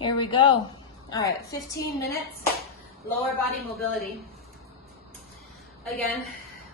Here we go. All right, 15 minutes, lower body mobility. Again,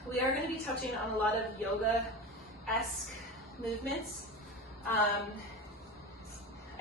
we are going to be touching on a lot of yoga-esque movements. I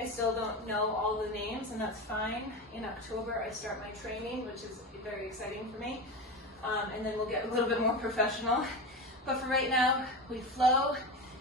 still don't know all the names, and that's fine. In October, I start my training, which is very exciting for me. And then we'll get a little bit more professional. But for right now, we flow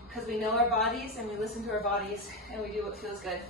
because we know our bodies and we listen to our bodies and we do what feels good.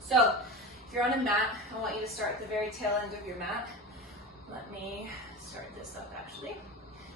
So if you're on a mat, I want you to start at the very tail end of your mat. Let me start this up actually.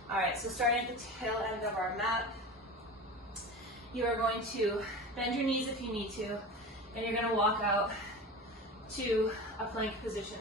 All right, so starting at the tail end of our mat, you are going to bend your knees if you need to, and you're going to walk out to a plank position.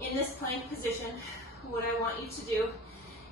In this plank position, what I want you to do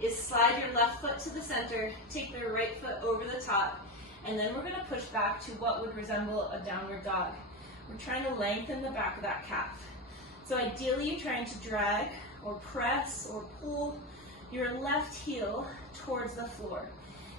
is slide your left foot to the center, take the right foot over the top, and then we're going to push back to what would resemble a downward dog. We're trying to lengthen the back of that calf. So ideally you're trying to drag or press or pull your left heel towards the floor.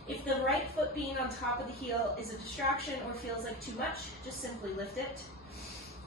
If the right foot being on top of the heel is a distraction or feels like too much, just simply lift it.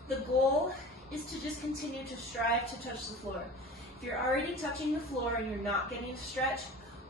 The goal is to just continue to strive to touch the floor. If you're already touching the floor and you're not getting a stretch,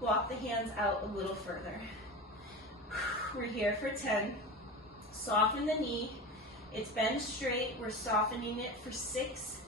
walk the hands out a little further. We're here for 10. Soften the knee. It's bent straight. We're softening it for 6,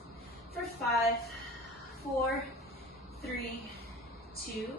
for 5, 4, 3, 2.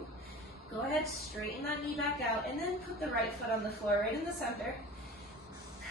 Go ahead, straighten that knee back out, and then put the right foot on the floor right in the center.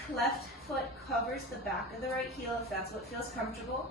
Left foot covers the back of the right heel if that's what feels comfortable.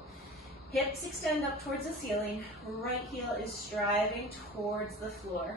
Hips extend up towards the ceiling. Right heel is striving towards the floor.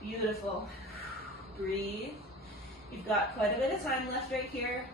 Beautiful. Breathe. You've got quite a bit of time left right here.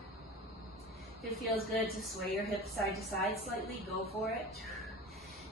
If it feels good to sway your hips side to side slightly, go for it.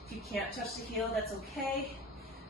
If you can't touch the heel, that's okay.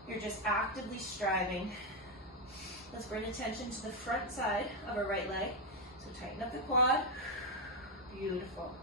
You're just actively striving. Let's bring attention to the front side of our right leg. So tighten up the quad. Beautiful.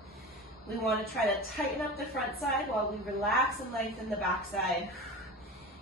We want to try to tighten up the front side while we relax and lengthen the back side.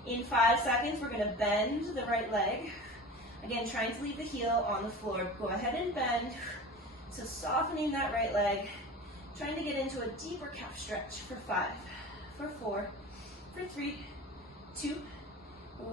In 5 seconds, we're going to bend the right leg. Again, trying to leave the heel on the floor. Go ahead and bend. So softening that right leg. Trying to get into a deeper calf stretch for 5, for 4, for 3, 2,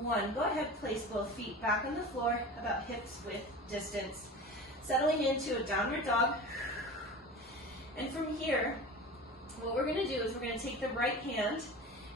1. Go ahead, place both feet back on the floor, about hips width distance. Settling into a downward dog. And from here, what we're going to do is we're going to take the right hand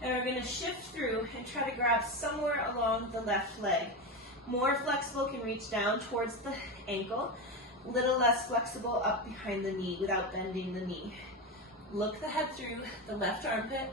and we're going to shift through and try to grab somewhere along the left leg. More flexible can reach down towards the ankle. Little less flexible up behind the knee without bending the knee. Look the head through the left armpit.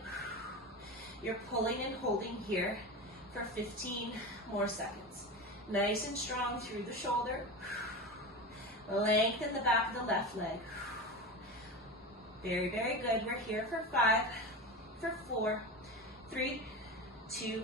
You're pulling and holding here for 15 more seconds. Nice and strong through the shoulder. Lengthen the back of the left leg. Very, very good. We're here for 5, for 4, 3, 2,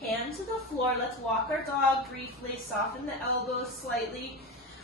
hand to the floor. Let's walk our dog briefly. Soften the elbows slightly.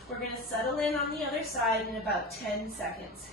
We're going to settle in on the other side in about 10 seconds.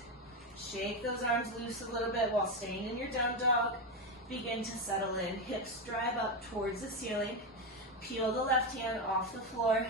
Shake those arms loose a little bit while staying in your down dog. Begin to settle in. Hips drive up towards the ceiling. Peel the left hand off the floor.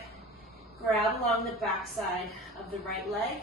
Grab along the back side of the right leg.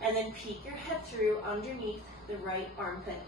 And then peek your head through underneath the right armpit.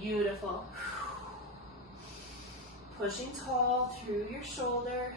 Beautiful. Pushing tall through your shoulder.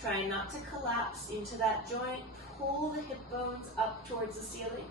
Trying not to collapse into that joint. Pull the hip bones up towards the ceiling.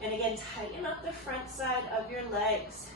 And again, tighten up the front side of your legs.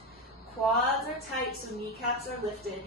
Quads are tight, so kneecaps are lifted.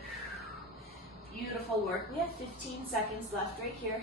Beautiful work. We have 15 seconds left right here.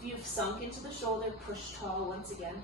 If you've sunk into the shoulder, push tall once again.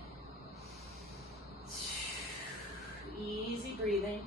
Easy breathing.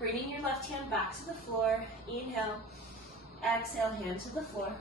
Bringing your left hand back to the floor. Inhale. Exhale, hand to the floor.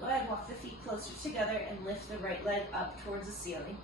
Go ahead, walk the feet closer together and lift the right leg up towards the ceiling.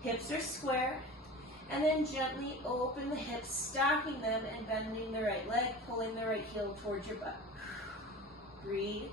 Hips are square. And then gently open the hips, stacking them and bending the right leg, pulling the right heel towards your butt. Breathe.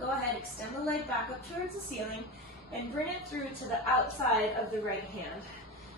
Go ahead, extend the leg back up towards the ceiling and bring it through to the outside of the right hand.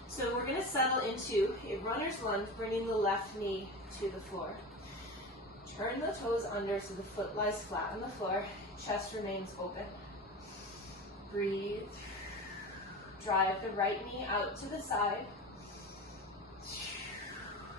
So we're going to settle into a runner's lunge, bringing the left knee to the floor. Turn the toes under so the foot lies flat on the floor, chest remains open. Breathe. Drive the right knee out to the side.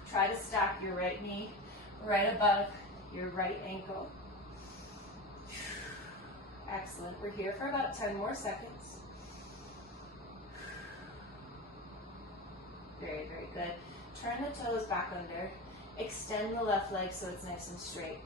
Try to stack your right knee right above your right ankle. Excellent. We're here for about 10 more seconds. Very, very good. Turn the toes back under. Extend the left leg so it's nice and straight.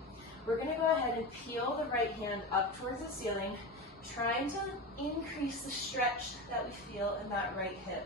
We're going to go ahead and peel the right hand up towards the ceiling, trying to increase the stretch that we feel in that right hip.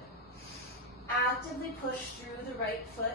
Actively push through the right foot.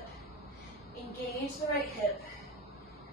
Engage the right hip.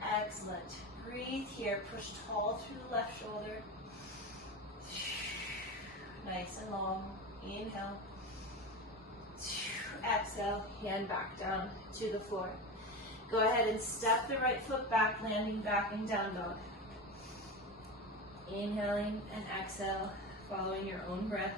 Excellent. Breathe here. Push tall through the left shoulder. Nice and long. Inhale. Exhale. Hand back down to the floor. Go ahead and step the right foot back, landing back in down dog. Inhaling and exhale, following your own breath.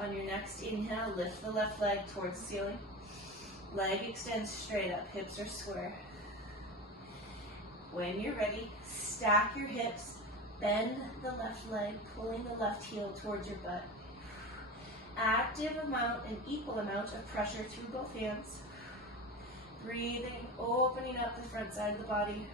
On your next inhale, lift the left leg towards the ceiling. Leg extends straight up, hips are square. When you're ready, stack your hips, bend the left leg, pulling the left heel towards your butt. Active amount and equal amount of pressure through both hands. Breathing, opening up the front side of the body,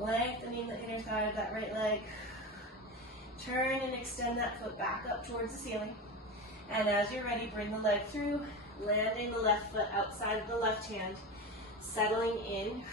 lengthening the inner thigh of that right leg. Turn and extend that foot back up towards the ceiling. And as you're ready, bring the leg through, landing the left foot outside of the left hand, settling in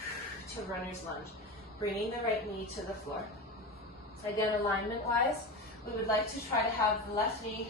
to runner's lunge, bringing the right knee to the floor. Again, alignment-wise, we would like to try to have the left knee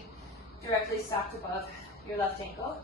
directly stacked above your left ankle,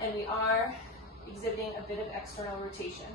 and we are exhibiting a bit of external rotation.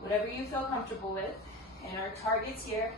Whatever you feel comfortable with, and our targets here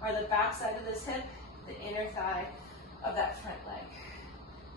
are the back side of this hip, the inner thigh of that front leg.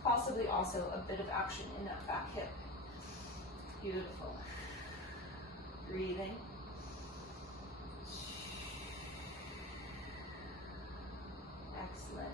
Possibly also a bit of action in that back hip. Beautiful. Breathing. Excellent.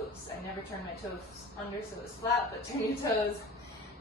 Oops, I never turned my toes under so it's flat, but turn your toes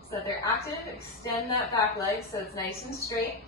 so that they're active. Extend that back leg so it's nice and straight.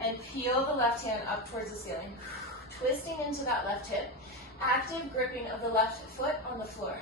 And peel the left hand up towards the ceiling. Twisting into that left hip. Active gripping of the left foot on the floor.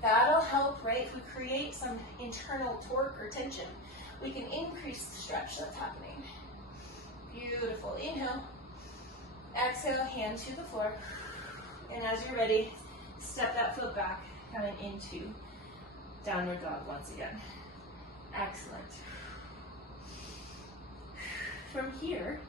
That'll help, right? If we create some internal torque or tension, we can increase the stretch that's happening. Beautiful. Inhale. Exhale, hand to the floor. And as you're ready, step that foot back, coming into downward dog once again. Excellent. From here,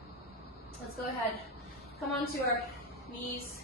let's go ahead, come onto our knees.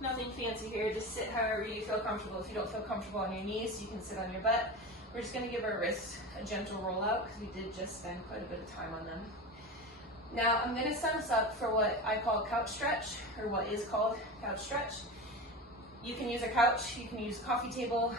Nothing fancy here, just sit however you feel comfortable. If you don't feel comfortable on your knees, you can sit on your butt. We're just going to give our wrists a gentle roll out because we did just spend quite a bit of time on them. Now I'm going to set us up for what I call couch stretch, or what is called couch stretch. You can use a couch, you can use a coffee table,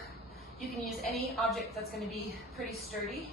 you can use any object that's going to be pretty sturdy.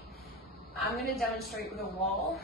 I'm going to demonstrate with a wall,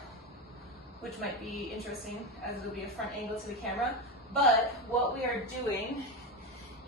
which might be interesting as it'll be a front angle to the camera. But what we are doing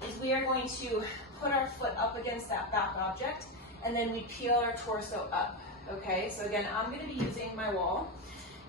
is we are going to put our foot up against that back object, and then we peel our torso up, okay? So again, I'm gonna be using my wall.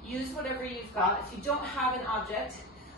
Use whatever you've got. If you don't have an object,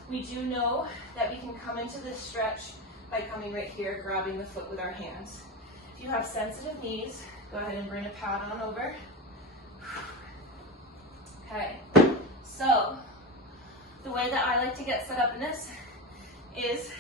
we do know that we can come into this stretch by coming right here, grabbing the foot with our hands. If you have sensitive knees, go ahead and bring a pad on over. Okay, so the way that I like to get set up in this is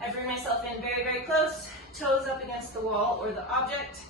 I bring myself in very, very close, toes up against the wall or the object,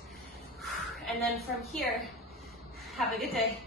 and then from here, have a good day.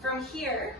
From here,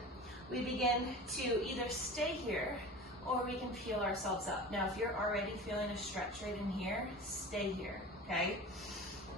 we begin to either stay here or we can peel ourselves up. Now, if you're already feeling a stretch right in here, stay here, okay?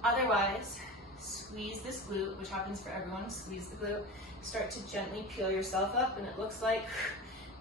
Otherwise, squeeze this glute, which happens for everyone, squeeze the glute, start to gently peel yourself up, and it looks like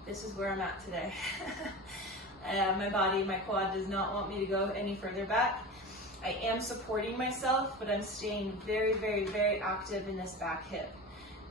this is where I'm at today. My body, my quad does not want me to go any further back. I am supporting myself, but I'm staying very, very, very active in this back hip.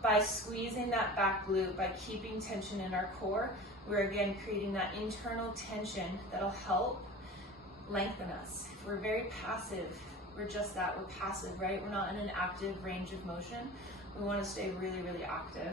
By squeezing that back glute, by keeping tension in our core, we're again creating that internal tension that'll help lengthen us. If we're very passive, we're just that, we're passive, right? We're not in an active range of motion. We want to stay really, really active.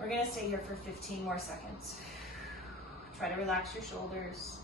We're going to stay here for 15 more seconds. Try to relax your shoulders,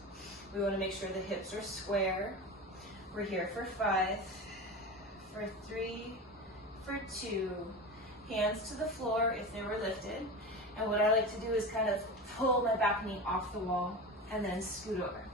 We want to make sure the hips are square. We're here for 5, for 3, for 2. Hands to the floor if they were lifted. And what I like to do is kind of pull my back knee off the wall and then scoot over.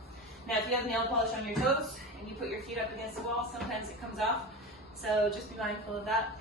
Now, if you have nail polish on your toes and you put your feet up against the wall, sometimes it comes off. So just be mindful of that.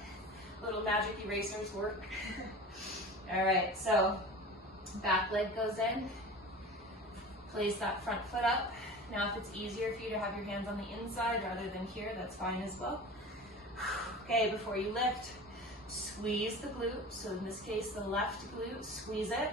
Little magic erasers work. All right, so back leg goes in. Place that front foot up. Now, if it's easier for you to have your hands on the inside rather than here, that's fine as well. Okay, before you lift, squeeze the glute. So in this case, the left glute, squeeze it.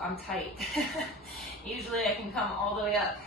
I'm tight. Usually I can come all the way up.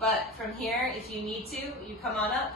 But from here, if you need to, you come on up.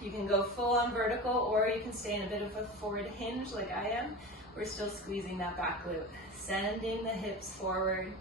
You can go full on vertical, or you can stay in a bit of a forward hinge like I am. We're still squeezing that back glute. Sending the hips forward.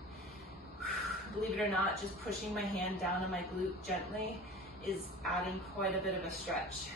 Believe it or not, just pushing my hand down on my glute gently is adding quite a bit of a stretch.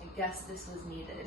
I guess this was needed.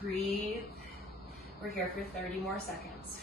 Breathe. We're here for 30 more seconds.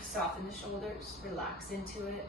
Soften the shoulders, relax into it.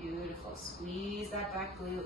Beautiful. Squeeze that back glute.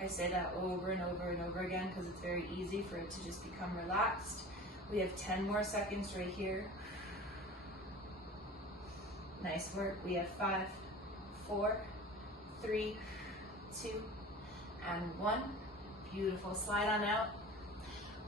I say that over and over and over again because it's very easy for it to just become relaxed. We have 10 more seconds right here. Nice work. We have 5, 4, 3, 2, and 1. Beautiful. Slide on out.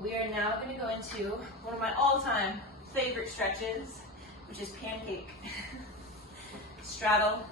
We are now going to go into one of my all-time favorite stretches, which is pancake. Straddle,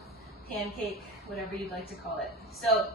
pancake, whatever you'd like to call it. So,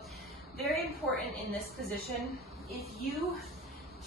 very important in this position. If you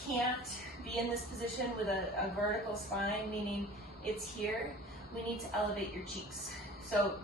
can't be in this position with a vertical spine, meaning it's here, we need to elevate your cheeks. So,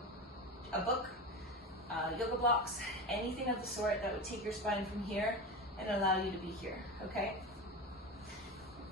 a book, yoga blocks, anything of the sort that would take your spine from here and allow you to be here, okay?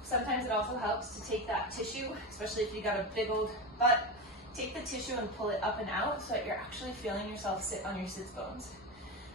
Sometimes it also helps to take that tissue, especially if you got a big old butt, take the tissue and pull it up and out so that you're actually feeling yourself sit on your sits bones.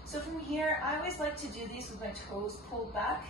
So from here, I always like to do these with my toes pulled back,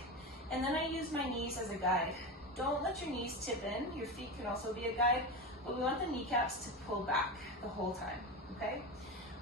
and then I use my knees as a guide. Don't let your knees tip in, your feet can also be a guide, but we want the kneecaps to pull back the whole time, okay?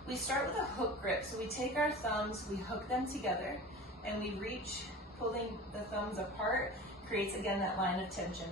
We start with a hook grip, so we take our thumbs, we hook them together, and we reach, pulling the thumbs apart, creates again that line of tension.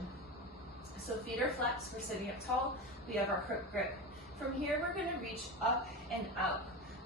So feet are flexed, we're sitting up tall, we have our hook grip. From here we're going to reach up and out.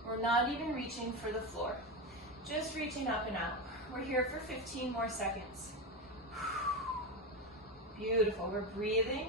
We're not even reaching for the floor, just reaching up and out. We're here for 15 more seconds. Beautiful, we're breathing.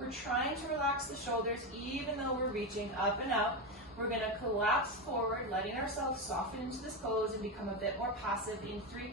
We're trying to relax the shoulders even though we're reaching up and out. We're going to collapse forward, letting ourselves soften into this pose and become a bit more passive in 3,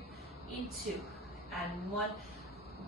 in 2, and 1.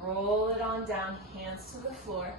Roll it on down, hands to the floor.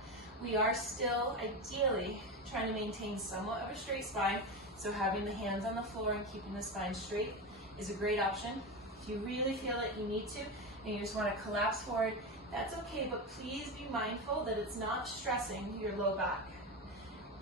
We are still, ideally, trying to maintain somewhat of a straight spine, so having the hands on the floor and keeping the spine straight is a great option. If you really feel that you need to, and you just want to collapse forward, that's okay, but please be mindful that it's not stressing your low back.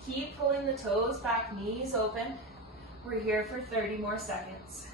Keep pulling the toes back, knees open. We're here for 30 more seconds.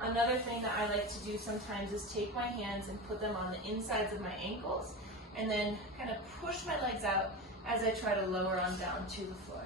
Another thing that I like to do sometimes is take my hands and put them on the insides of my ankles and then kind of push my legs out as I try to lower on down to the floor.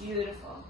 Beautiful.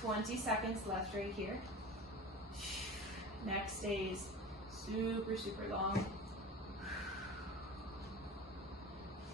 20 seconds left right here. Neck stays super, super long.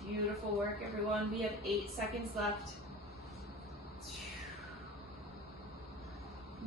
Beautiful work, everyone. We have 8 seconds left.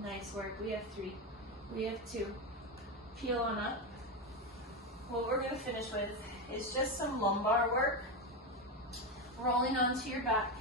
Nice work. We have 3. We have 2. Peel on up. What we're going to finish with is just some lumbar work. Rolling onto your back,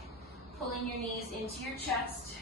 pulling your knees into your chest,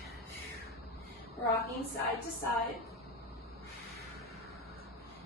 rocking side to side.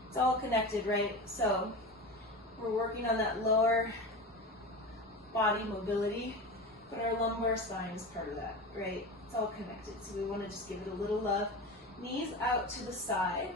It's all connected, right? So we're working on that lower body mobility, but our lumbar spine is part of that, right? It's all connected, so we want to just give it a little love. Knees out to the side,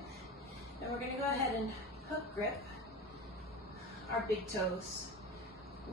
and we're going to go ahead and hook grip our big toes.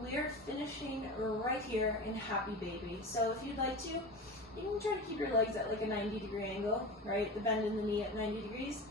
We are finishing right here in happy baby. So if you'd like to, you can try to keep your legs at like a 90-degree angle, right? The bend in the knee at 90 degrees.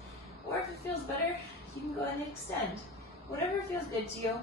Or if it feels better, you can go ahead and extend. Whatever feels good to you.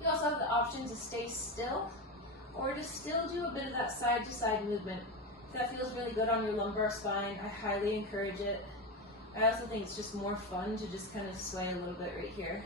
You also have the option to stay still or to still do a bit of that side to side movement. If that feels really good on your lumbar spine, I highly encourage it. I also think it's just more fun to just kind of sway a little bit right here.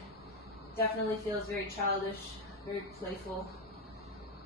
Definitely feels very childish, very playful,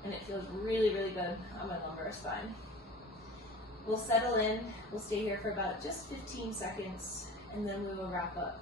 and it feels really, really good on my lumbar spine. We'll settle in, we'll stay here for about just 15 seconds, and then we will wrap up.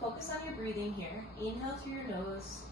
Focus on your breathing here. Inhale through your nose.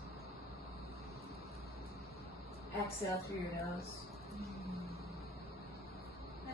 Exhale through your nose.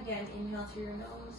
Again, inhale through your nose.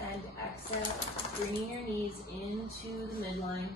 And exhale, bringing your knees into the midline.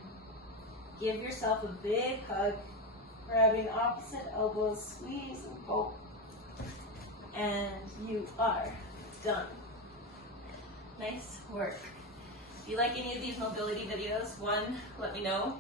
Give yourself a big hug, grabbing opposite elbows, squeeze and pull. And you are done. Nice work. If you like any of these mobility videos, one, let me know.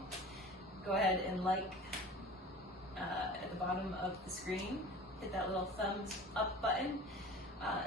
Go ahead and like at the bottom of the screen. Hit that little thumbs up button.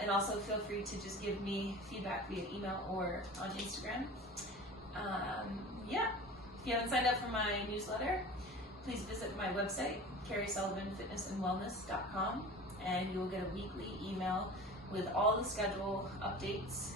And also feel free to just give me feedback via email or on Instagram. Yeah, if you haven't signed up for my newsletter, please visit my website, carriesullivanfitnessandwellness.com, and you will get a weekly email with all the schedule updates,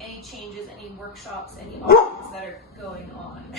any changes, any workshops, any options that are going on.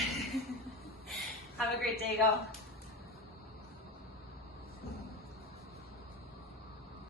Have a great day, y'all.